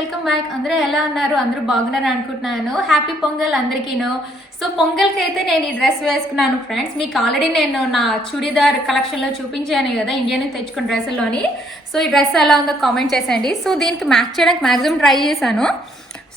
Welcome back. అందరూ ఎలా ఉన్నారు? అందరూ బాగున్నారు అనుకుంటున్నాను. హ్యాపీ పొంగల్ అందరికీను. సో పొంగల్కి అయితే నేను ఈ డ్రెస్ వేసుకున్నాను ఫ్రెండ్స్. మీకు ఆల్రెడీ నేను నా చుడిదార్ కలెక్షన్లో చూపించాను కదా, ఇండియా నుంచి తెచ్చుకున్న డ్రెస్సుల్లోని. సో ఈ డ్రెస్ ఎలా ఉందో కామెంట్ చేసేయండి. సో దీనికి మ్యాచ్ చేయడానికి మ్యాక్సిమం ట్రై చేశాను.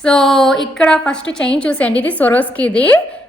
సో ఇక్కడ ఫస్ట్ చైన్ చూసేయండి, ఇది సొరోస్కిది.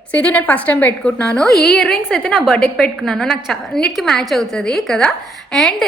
సో ఇది నేను ఫస్ట్ టైం పెట్టుకుంటున్నాను. ఈ ఇయర్ రింగ్స్ అయితే నా బర్త్డేకి పెట్టుకున్నాను, నాకు అన్నిటికీ మ్యాచ్ అవుతుంది కదా. అండ్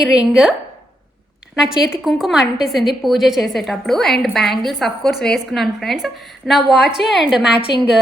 ఈ రింగ్ నా చేతి కుంకుమ అంటేసింది పూజ చేసేటప్పుడు. అండ్ బ్యాంగిల్స్ అఫ్ కోర్స్ వేసుకున్నాను ఫ్రెండ్స్. నా watch and matching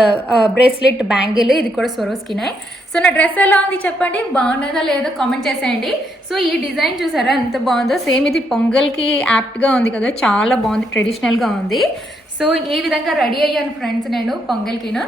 bracelet bangle, ఇది కూడా స్వరోస్కినే. సో నా డ్రెస్ ఎలా ఉంది చెప్పండి, బాగున్నదా లేదో కామెంట్ చేసేయండి. సో ఈ డిజైన్ చూసారా ఎంత బాగుందో, సేమ్ ఇది పొంగల్కి యాప్ట్గా ఉంది కదా, చాలా బాగుంది, ట్రెడిషనల్గా ఉంది. సో ఈ విధంగా రెడీ అయ్యాను ఫ్రెండ్స్ నేను పొంగల్కిను.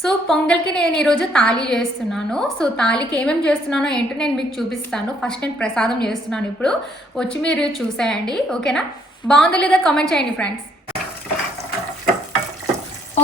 సో పొంగల్కి నేను ఈరోజు తాళి చేస్తున్నాను. సో తాళికి ఏమేమి చేస్తున్నానో ఏంటో నేను మీకు చూపిస్తాను. ఫస్ట్ నేను ప్రసాదం చేస్తున్నాను, ఇప్పుడు వచ్చి మీరు చూసేయండి. ఓకేనా, బాగుందో లేదా కామెంట్ చేయండి ఫ్రెండ్స్.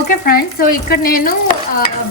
ఓకే ఫ్రెండ్స్, సో ఇక్కడ నేను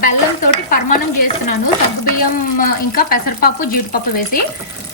బెల్లంతో పరమాన్నం చేస్తున్నాను. సగ్గుబియ్యం ఇంకా పెసరపప్పు జీడిపప్పు వేసి.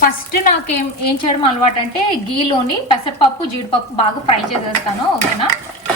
ఫస్ట్ నాకు ఏం చేయడం అలవాటు అంటే గీలోని పెసరపప్పు జీడిపప్పు బాగా ఫ్రై చేసేస్తాను. ఓకేనా,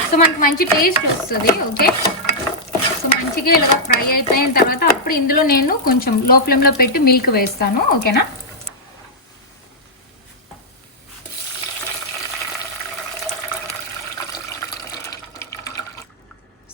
సో మనకి మంచి టేస్ట్ వస్తుంది. ఓకే, సో మంచిగా ఇలా ఫ్రై అయిపోయిన తర్వాత అప్పుడు ఇందులో నేను కొంచెం లో ఫ్లేమ్లో పెట్టి మిల్క్ వేస్తాను. ఓకేనా,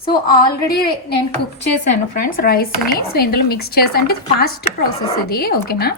సో ఆల్రెడీ నేను కుక్ చేశాను ఫ్రెండ్స్ రైస్ని. సో ఇందులో మిక్స్ చేస్తాను, అంటే ఫాస్ట్ ప్రాసెస్ ఇది. ఓకేనా,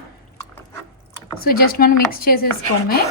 సో జస్ట్ మనం మిక్స్ చేసేసుకోవడమే.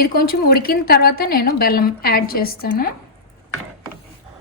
ఇది కొంచెం ఉడికిన తర్వాత నేను బెల్లం యాడ్ చేస్తాను.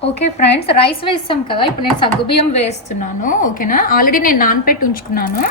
ఓకే ఫ్రెండ్స్, రైస్ వేస్తాం కదా, ఇప్పుడు నేను సగ్గుబియ్యం వేస్తున్నాను. ఓకేనా, ఆల్రెడీ నేను నానపెట్టి ఉంచుకున్నాను.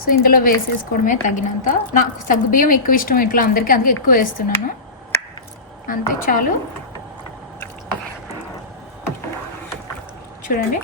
సో ఇందులో వేసేసుకోవడమే తగినంత. నాకు సగ్గుబియ్యం ఎక్కువ ఇష్టం ఇంట్లో అందరికీ, అందుకే ఎక్కువ వేస్తున్నాను. అంతే, చాలు. చూడండి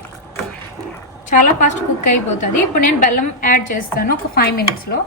చాలా ఫాస్ట్ కుక్ అయిపోతుంది. ఇప్పుడు నేను బెల్లం యాడ్ చేస్తాను ఒక 5 minutesలో.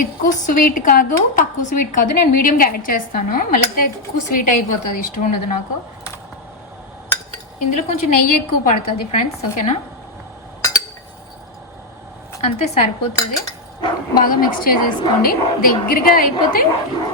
ఎక్కువ స్వీట్ కాదు, తక్కువ స్వీట్ కాదు, నేను మీడియంగా యాడ్ చేస్తాను. మళ్ళీ ఎక్కువ స్వీట్ అయిపోతుంది, ఇష్టం ఉండదు నాకు. ఇందులో కొంచెం నెయ్యి ఎక్కువ పడుతుంది ఫ్రెండ్స్. ఓకేనా, అంతే సరిపోతుంది. బాగా మిక్స్ చేసేసుకోండి. దగ్గరగా అయిపోతే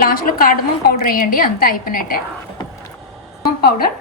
లాస్ట్లో కార్డమమ్ పౌడర్ వేయండి, అంతే అయిపోయినట్టే. పౌడర్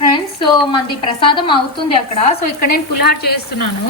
ఫ్రెండ్స్, సో మనది ప్రసాదం అవుతుంది అక్కడ. సో ఇక్కడ నేను పులిహార చేస్తున్నాను,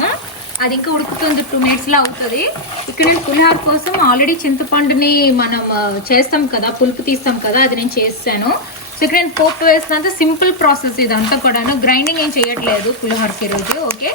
అది ఇంకా ఉడుకుతుంది, 2 minutesలో అవుతుంది. ఇక్కడ నేను పులిహార కోసం ఆల్రెడీ చింతపండుని మనం చేస్తాం కదా, పులుపు తీస్తాం కదా, అది నేను చేస్తాను. సో ఇక్కడ నేను పోపు వేసినంత సింపుల్ ప్రాసెస్ ఇదంతా కూడా, గ్రైండింగ్ ఏం చేయట్లేదు పులిహోరకి ఈరోజు. ఓకే,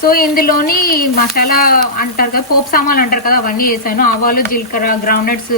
సో ఇందులోని మసాలా అంటారు కదా, పోపు సామాన్లు అంటారు కదా, అవన్నీ వేసాను. ఆవాలు, జీలకర్ర, గ్రౌండ్నట్స్,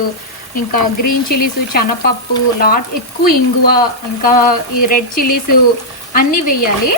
ఇంకా గ్రీన్ చిల్లీస్, శనగపప్పు, ఎక్కువ ఇంగువ, ఇంకా ఈ రెడ్ చిల్లీస్ అన్నీ వేయాలి.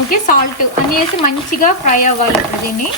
ఓకే, సాల్ట్ అన్నీ వేసి మంచిగా ఫ్రై అవ్వాలి. దీన్ని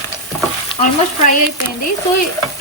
ఆల్మోస్ట్ ఫ్రై అయిపోయింది. సో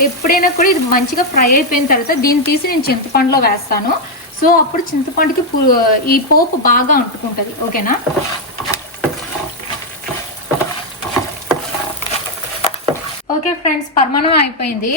ఎప్పుడైనా కూడా ఇది మంచిగా ఫ్రై అయిపోయిన తర్వాత దీన్ని తీసి నేను చింతపండులో వేస్తాను. సో అప్పుడు చింతపండుకి ఈ పోపు బాగా అంటుకుంటుంది. ఓకేనా, ఓకే ఫ్రెండ్స్, పరమాన్నం అయిపోయింది.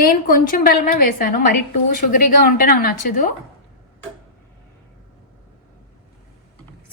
నేను కొంచెం బెల్లమే వేసాను, మరి టూ షుగరీగా ఉంటే నాకు నచ్చదు.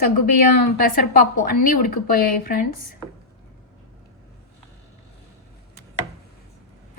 సగ్గుబియ్యం, పెసరపప్పు అన్నీ ఉడికిపోయాయి ఫ్రెండ్స్.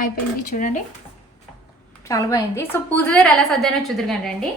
అయిపోయింది చూడండి, చాలా బాగుంది. సో పూజ దగ్గర ఎలా సర్దైనా చూద్దరుగాని రండి.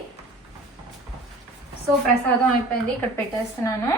సో ప్రసాదం అయిపోయింది, ఇక్కడ పెట్టేస్తున్నాను.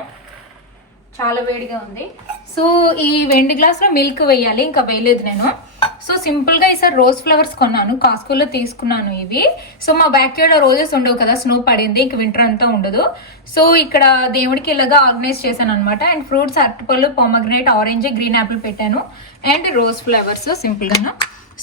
చాలా వేడిగా ఉంది. సో ఈ వెండి గ్లాస్లో మిల్క్ వేయాలి, ఇంకా వేయలేదు నేను. సో సింపుల్గా ఈసారి రోజ్ ఫ్లవర్స్ కొన్నాను, కాస్కోలో తీసుకున్నాను ఇవి. సో మా బ్యాక్ యార్డ్ రోజెస్ ఉండవు కదా, స్నో పడింది, ఇంక వింటర్ అంతా ఉండదు. సో ఇక్కడ దేవుడికి ఇలాగా ఆర్గనైజ్ చేశాను అనమాట. అండ్ ఫ్రూట్స్ అరటిపళ్ళు, పొమగ్రనేట్, ఆరెంజ్, గ్రీన్ యాపిల్ పెట్టాను. అండ్ రోజ్ ఫ్లవర్స్ సింపుల్గాను.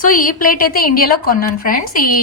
సో ఈ ప్లేట్ అయితే ఇండియాలో కొన్నాను ఫ్రెండ్స్. ఈ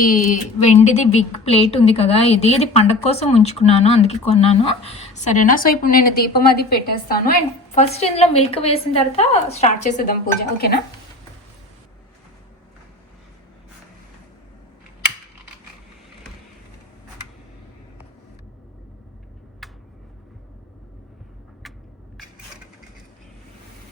వెండిది బిగ్ ప్లేట్ ఉంది కదా, ఇది పండగ కోసం ఉంచుకున్నాను, అందుకే కొన్నాను. సరేనా, సో ఇప్పుడు నేను దీపం అది పెట్టేస్తాను. అండ్ ఫస్ట్ ఇందులో మిల్క్ వేసిన తర్వాత స్టార్ట్ చేసేద్దాం పూజ. ఓకేనా,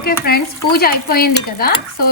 ఓకే ఫ్రెండ్స్, పూజ అయిపోయింది కదా. సో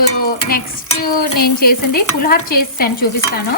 నెక్స్ట్ నేను చేసింది పులిహోర చేసాను, చూపిస్తాను.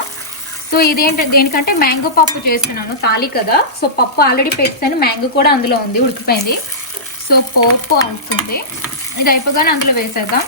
సో ఇదేంటి, దేనికంటే మ్యాంగో పప్పు చేస్తున్నాను, తాళి కదా. సో పప్పు ఆల్రెడీ పెట్టాను, మ్యాంగో కూడా అందులో ఉంది, ఉడికిపోయింది. సో పప్పు అవుతుంది, ఇది అయిపోగానే అందులో వేసేద్దాం.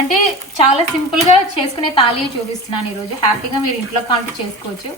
అంటే చాలా సింపుల్గా చేసుకునే తాళి చూపిస్తున్నాను ఈరోజు. హ్యాపీగా మీరు ఇంట్లో కావాలంటే చేసుకోవచ్చు.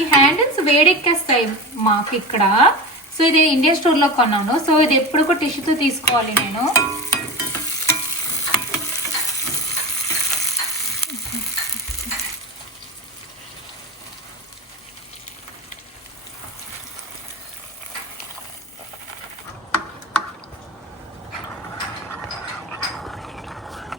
ఈ హ్యాండిల్స్ వేడెక్కేస్తాయి మాకు ఇక్కడ. సో ఇది ఇండియన్ స్టోర్లో కొన్నాను. సో ఇది ఎప్పుడు కూడా టిష్యూతో తీసుకోవాలి నేను.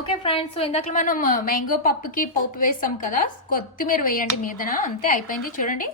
ఓకే ఫ్రెండ్స్, సో ఇందాక మనం మ్యాంగో పప్పుకి పోపు వేసాం కదా, కొత్తిమీర వేయండి మీదన, అంతే అయిపోయింది. చూడండి,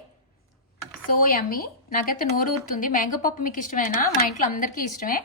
సో యమ్మీ. నాకైతే నోరు ఊరుతుంది. మ్యాంగో పప్పు మీకు ఇష్టమేనా? మా ఇంట్లో అందరికీ ఇష్టమే.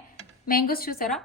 మ్యాంగోస్ చూసారా,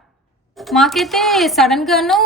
మాకైతే సడన్ గాను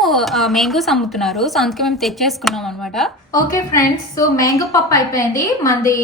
మ్యాంగోస్ అమ్ముతున్నారు, సో అందుకే మేము తెచ్చేసుకున్నాం అనమాట. ఓకే ఫ్రెండ్స్, సో మ్యాంగో పప్పు అయిపోయింది. మనది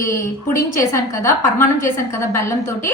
పుడింగ్ చేశాను కదా, పరమాణం చేశాను కదా బెల్లం తోటి,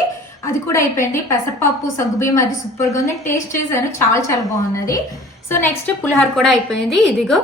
అది కూడా అయిపోయింది. పెసరపప్పు, సగ్గుబియ్యం, అది సూపర్గా ఉంది. టేస్ట్ చేశాను, చాలా చాలా బాగున్నది. సో నెక్స్ట్ పులిహోర కూడా అయిపోయింది, ఇదిగో.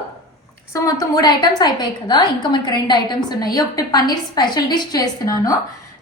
సో మొత్తం 3 ఐటమ్స్ అయిపోయాయి కదా, ఇంకా మనకి 2 ఐటమ్స్ ఉన్నాయి. ఒకటి పన్నీర్ స్పెషల్ డిష్ చేస్తున్నాను,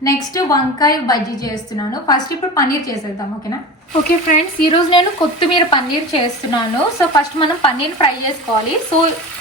నెక్స్ట్ వంకాయ బజ్జీ చేస్తున్నాను. ఫస్ట్ ఇప్పుడు పన్నీర్ చేసేద్దాం, ఓకేనా? ఓకే ఫ్రెండ్స్, ఈరోజు నేను కొత్తిమీర పన్నీర్ చేస్తున్నాను. సో ఫస్ట్ మనం పన్నీర్ ఫ్రై చేసుకోవాలి. సో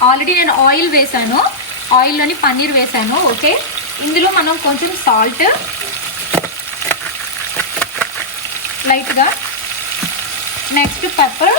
ఆల్రెడీ నేను ఆయిల్ వేసాను, ఆయిల్లోని పన్నీర్ వేసాను. ఓకే, ఇందులో మనం కొంచెం సాల్ట్ లైట్గా, నెక్స్ట్ పెప్పర్,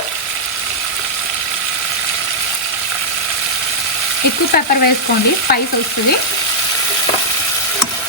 ఎక్కువ పెప్పర్ వేసుకోండి, స్పైస్ వస్తుంది.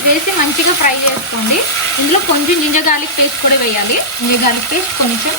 వేసి మంచిగా ఫ్రై చేసుకోండి. ఇందులో కొంచెం జింజర్ గార్లిక్ పేస్ట్ కూడా వేయాలి, జింజర్ గార్లిక్ పేస్ట్ కొంచెం.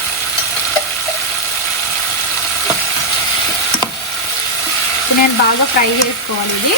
నేను బాగా ఫ్రై చేసుకోవాలి. ఇది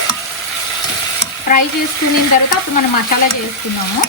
ఫ్రై చేసుకున్న తర్వాత అప్పుడు మనం మసాలా చేసుకున్నాము.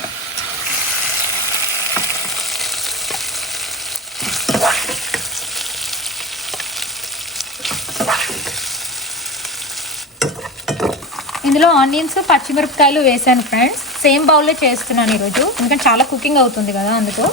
ఇందులో ఆనియన్స్, పచ్చిమిరపకాయలు వేసాను ఫ్రెండ్స్. సేమ్ బౌల్లో చేస్తున్నాను ఈరోజు, ఎందుకంటే చాలా కుకింగ్ అవుతుంది కదా అందుకు.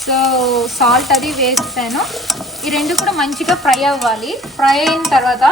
సో సాల్ట్ అది వేసాను. ఈ రెండు కూడా మంచిగా ఫ్రై అవ్వాలి. ఫ్రై అయిన తర్వాత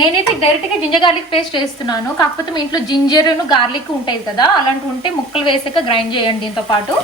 నేనైతే డైరెక్ట్గా జింజర్ గార్లిక్ పేస్ట్ వేస్తున్నాను. కాకపోతే మీ ఇంట్లో జింజర్ను గార్లిక్ ఉంటుంది కదా, అలాంటివి ఉంటే ముక్కలు వేసాక గ్రైండ్ చేయండి దీంతో పాటు,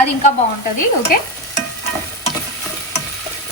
అది ఇంకా బాగుంటుంది. ఓకే,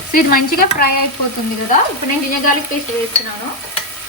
సో ఇది మంచిగా ఫ్రై అయిపోతుంది కదా. ఇప్పుడు నేను జింజర్ గార్లిక్ పేస్ట్ వేస్తున్నాను.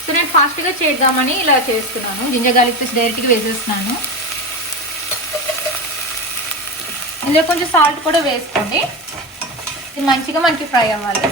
సో నేను ఫాస్ట్గా చేద్దామని ఇలా చేస్తున్నాను, జింజర్ గార్లిక్ పేస్ట్ డైరెక్ట్గా వేసేస్తున్నాను. ఇందులో కొంచెం సాల్ట్ కూడా వేసుకోండి, ఇది మంచిగా మనకి ఫ్రై అవ్వాలి.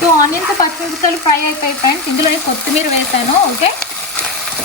సో ఆనియన్స్, పచ్చిమిరపకాయలు ఫ్రై అయిపోయి ఫ్రెండ్స్, ఇందులో నేను కొత్తిమీర వేసాను. ఓకే,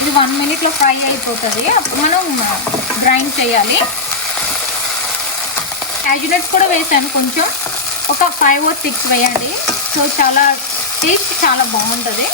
ఇది 1 మినిట్లో ఫ్రై అయిపోతుంది. అప్పుడు మనం గ్రైండ్ చేయాలి. క్యాష్యూనట్స్ కూడా వేసాను కొంచెం, ఒక 5 or 6 వేయండి. సో చాలా టేస్ట్ చాలా బాగుంటుంది.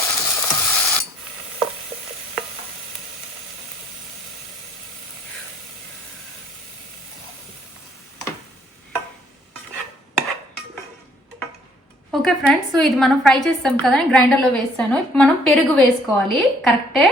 ఓకే ఫ్రెండ్స్, సో ఇది మనం ఫ్రై చేస్తాం కదా, గ్రైండర్లో వేస్తాను. మనం పెరుగు వేసుకోవాలి, కరెక్టే.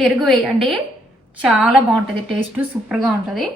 పెరుగు వేయండి, చాలా బాగుంటుంది, టేస్ట్ సూపర్గా ఉంటుంది.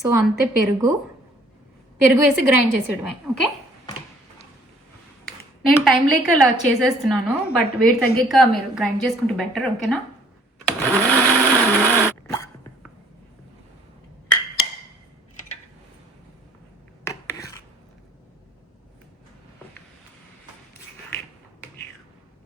సో అంతే, పెరుగు వేసి గ్రైండ్ చేసేయడమే. ఓకే, నేను టైం లేక ఇలా చేసేస్తున్నాను, బట్ వెయిట్ తగ్గాక మీరు గ్రైండ్ చేసుకుంటే బెటర్. ఓకేనా?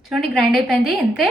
చూడండి, గ్రైండ్ అయిపోయింది, అంతే.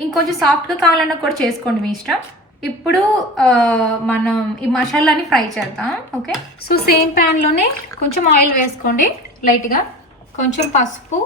ఇంకొంచెం సాఫ్ట్గా కావాలన్నా కూడా చేసుకోండి, మీ ఇష్టం. ఇప్పుడు మనం ఈ మసాలాని ఫ్రై చేద్దాం. ఓకే, సో సేమ్ ప్యాన్లోనే కొంచెం ఆయిల్ వేసుకోండి లైట్గా, కొంచెం పసుపు,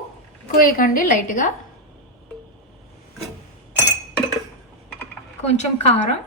ఎక్కువ వేయకండి, లైట్గా, కొంచెం కారం,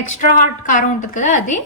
ఎక్స్ట్రా హాట్ కారం ఉంటుంది కదా అది.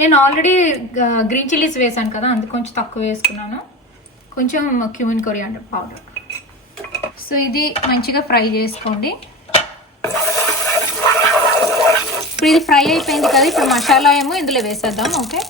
నేను ఆల్రెడీ గ్రీన్ చిల్లీస్ వేసాను కదా, అందుకు కొంచెం తక్కువ వేసుకున్నాను. కొంచెం క్యూమిన్ కొరియాండర్ పౌడర్. సో ఇది మంచిగా ఫ్రై చేసుకోండి. ఇప్పుడు ఇది ఫ్రై అయిపోయింది కదా, ఇప్పుడు మసాలా ఏమో ఇందులో వేసేద్దాం. ఓకే,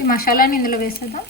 ఈ మసాలాని ఇందులో వేసేద్దాం.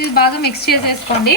ఇది బాగా మిక్స్ చేసేసుకోండి.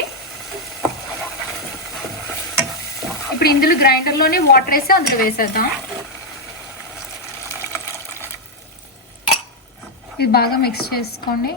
ఇప్పుడు ఇందులో గ్రైండర్లోనే వాటర్ వేసి అందులో వేసేద్దాం. ఇది బాగా మిక్స్ చేసుకోండి.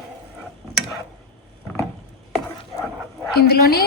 ఇందులోని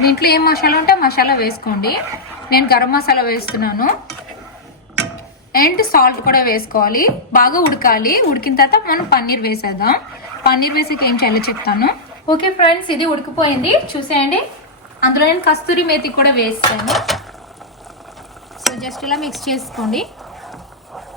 మీ ఇంట్లో ఏం మసాలా ఉంటే మసాలా వేసుకోండి. నేను గరం మసాలా వేస్తున్నాను అండ్ సాల్ట్ కూడా వేసుకోవాలి. బాగా ఉడకాలి. ఉడికిన తర్వాత మనం పన్నీర్ వేసేద్దాం. పన్నీర్ వేసాక ఏం చేయాలో చెప్తాను. ఓకే ఫ్రెండ్స్, ఇది ఉడికిపోయింది చూసేయండి. అందులో నేను కస్తూరి మేతి కూడా వేస్తాను. సో జస్ట్ ఇలా మిక్స్ చేసుకోండి.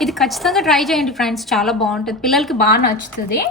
ఇది ఖచ్చితంగా ట్రై చేయండి ఫ్రెండ్స్, చాలా బాగుంటుంది, పిల్లలకి బాగా నచ్చుతుంది.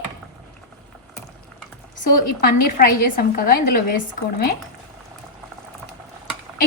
సో ఈ పన్నీర్ ఫ్రై చేసాం కదా, ఇందులో వేసుకోవడమే.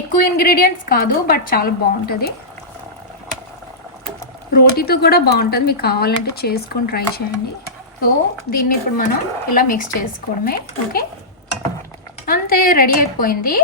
ఎక్కువ ఇంగ్రీడియంట్స్ కాదు, బట్ చాలా బాగుంటుంది. రోటీతో కూడా బాగుంటుంది, మీకు కావాలంటే చేసుకొని ట్రై చేయండి. సో దీన్ని ఇప్పుడు మనం ఇలా మిక్స్ చేసుకోవడమే. ఓకే, అంతే, రెడీ అయిపోయింది.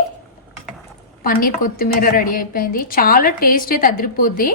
పన్నీర్ కొత్తిమీర రెడీ అయిపోయింది. చాలా టేస్ట్ అయితే అదిరిపోద్ది.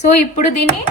సో ఇప్పుడు దీన్ని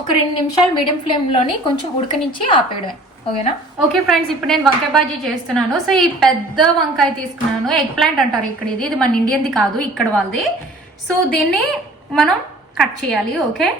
ఒక 2 నిమిషాలు మీడియం ఫ్లేమ్లోని కొంచెం ఉడకనిచ్చి ఆపేయడమే. ఓకేనా? ఓకే ఫ్రెండ్స్, ఇప్పుడు నేను వంకాయ బాజీ చేస్తున్నాను. సో ఈ పెద్ద వంకాయ తీసుకున్నాను. ఎగ్ ప్లాంట్ అంటారు ఇక్కడ. ఇది మన ఇండియన్ది కాదు, ఇక్కడ వాళ్ళది. సో దీన్ని మనం కట్ చేయాలి. ఓకే,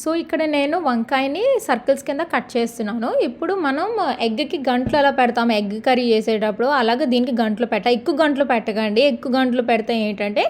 సో ఇక్కడ నేను వంకాయని సర్కిల్స్ కింద కట్ చేస్తున్నాను. ఇప్పుడు మనం ఎగ్కి గంటలు ఎలా పెడతాము ఎగ్ కర్రీ చేసేటప్పుడు, అలాగే దీనికి గంటలు ఎక్కువ గంటలు పెట్టకండి. ఎక్కువ గంటలు పెడితే ఏంటంటే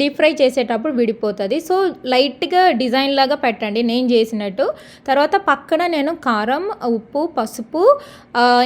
డీప్ ఫ్రై చేసేటప్పుడు విడిపోతుంది. సో లైట్గా డిజైన్ లాగా పెట్టండి నేను చేసినట్టు. తర్వాత పక్కన నేను కారం, ఉప్పు, పసుపు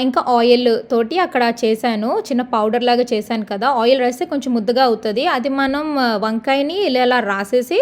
ఇంకా ఆయిల్ తోటి అక్కడ చేశాను. చిన్న పౌడర్ లాగా చేశాను కదా, ఆయిల్ రాస్తే కొంచెం ముద్దగా అవుతుంది. అది మనం వంకాయని ఇలా రాసేసి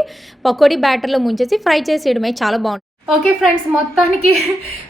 పకోడీ బ్యాటర్లో ముంచేసి ఫ్రై చేసేయడమే. చాలా బాగుంటుంది. ఓకే ఫ్రెండ్స్, మొత్తానికి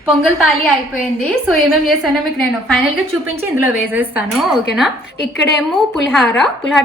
పొంగల్ తాలి అయిపోయింది. సో ఏమేమి చేశానో మీకు నేను ఫైనల్గా చూపించి ఇందులో వేసేస్తాను. ఓకేనా? ఇక్కడేమో పులిహార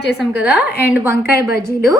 చేసాం కదా, అండ్ వంకాయ బజ్జీలు,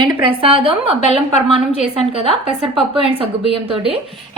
అండ్ ప్రసాదం బెల్లం పరమాణం చేశాను కదా, పెసరపప్పు అండ్ సగ్గుబియ్యం తోటి,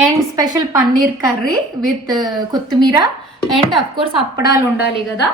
and special paneer curry with కొత్తిమీర, అండ్ అఫ్ కోర్స్ అప్పడాలు ఉండాలి కదా,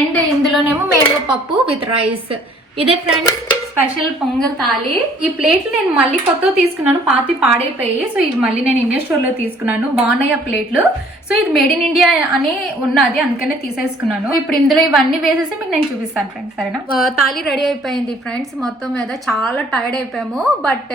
అండ్ ఇందులోనేమో మ్యాంగో పప్పు విత్ రైస్. ఇదే ఫ్రెండ్స్ స్పెషల్ పొంగల్ తాలి. ఈ ప్లేట్లు నేను మళ్ళీ కొత్తగా తీసుకున్నాను, పాడైపోయి. సో ఇది మళ్ళీ నేను ఇండియా స్టోర్ లో తీసుకున్నాను. బాగున్నాయి ఆ ప్లేట్లు. సో ఇది మేడ్ ఇన్ ఇండియా అని ఉన్నది, అందుకనే తీసేసుకున్నాను. ఇప్పుడు ఇందులో ఇవన్నీ వేసేసి మీకు నేను చూపిస్తాను ఫ్రెండ్స్, సరేనా? తాలి రెడీ అయిపోయింది ఫ్రెండ్స్. మొత్తం మీద చాలా టైర్డ్ అయిపోయాము, బట్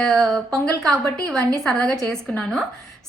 పొంగల్ కాబట్టి ఇవన్నీ సరదాగా చేసుకున్నాను.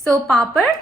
So papad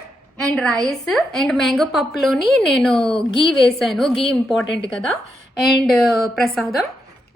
and rice and mango పప్పులోని నేను గీ వేసాను. గీ ఇంపార్టెంట్ కదా. అండ్ ప్రసాదం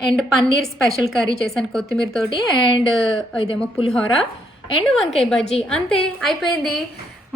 అండ్ పన్నీర్ స్పెషల్ కర్రీ చేశాను కొత్తిమీర తోటి, అండ్ ఇదేమో పులిహోర అండ్ వంకాయ బజ్జీ. అంతే, అయిపోయింది.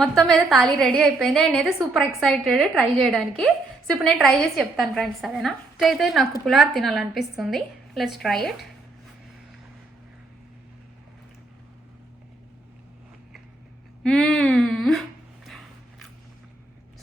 మొత్తం మీద తాళి రెడీ అయిపోయింది. అండ్ అయితే సూపర్ ఎక్సైటెడ్ ట్రై చేయడానికి. సో ఇప్పుడు నేను ట్రై చేసి చెప్తాను ఫ్రెండ్స్, సరేనా? అయితే నాకు పులిహోర తినాలనిపిస్తుంది. Let's try it.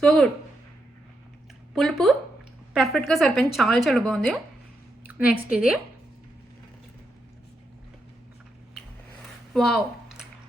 So good. పులుపు పర్ఫెక్ట్గా సరిపోయింది, చాలా చాలా బాగుంది. నెక్స్ట్ ఇది వావ్,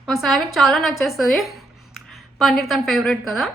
మా సామికి చాలా నచ్చేస్తుంది. పన్నీర్ తన ఫేవరెట్ కదా,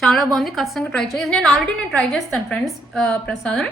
చాలా బాగుంది. ఖచ్చితంగా ట్రై చేసి నేను ఆల్రెడీ ట్రై చేస్తాను ఫ్రెండ్స్. ప్రసాదం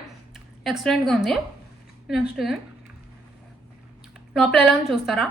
ఎక్సలెంట్గా ఉంది. నెక్స్ట్ లోపల ఎలా ఉంది చూస్తారా?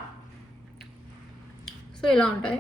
సో ఇలా ఉంటాయి.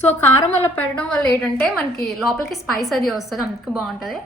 సో కారం అలా పెట్టడం వల్ల ఏంటంటే మనకి లోపలికి స్పైస్ అది వస్తుంది, అందుకు బాగుంటుంది.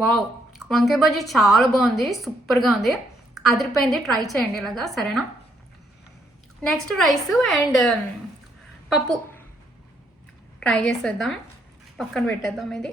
వావ్, వంకాయ బజ్జీ చాలా బాగుంది, సూపర్గా ఉంది, అదిరిపోయింది. ట్రై చేయండి ఇలాగా, సరేనా? నెక్స్ట్ రైస్ అండ్ పప్పు ట్రై చేసేద్దాం. పక్కన పెట్టేద్దాం. ఇది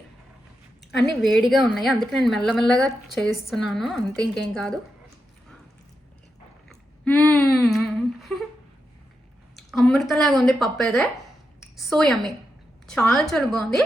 అన్నీ వేడిగా ఉన్నాయి, అందుకే నేను మెల్లమెల్లగా చేస్తున్నాను, అంతే, ఇంకేం కాదు. అమృతంలాగా ఉంది పప్పు అయితే. సో యమ్మీ, చాలా చాలా బాగుంది.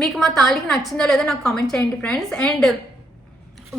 మీకు మా తాళికి నచ్చిందో లేదో నాకు కామెంట్ చేయండి friends. And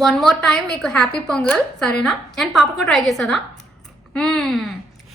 one more time మీకు హ్యాపీ పొంగల్, సరేనా? అండ్ పాప కూడా ట్రై చేసేదా?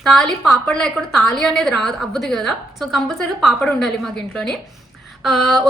తాళి పాపడ్ లేకుండా తాళి అనేది అవ్వదు కదా. సో కంపల్సరీగా పాపడ్ ఉండాలి మాకు ఇంట్లోని.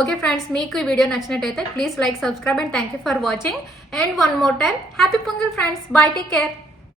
ఓకే ఫ్రెండ్స్, మీకు ఈ వీడియో నచ్చినట్టయితే please like, subscribe and thank you for watching. And one more time happy pongal friends. By, take care.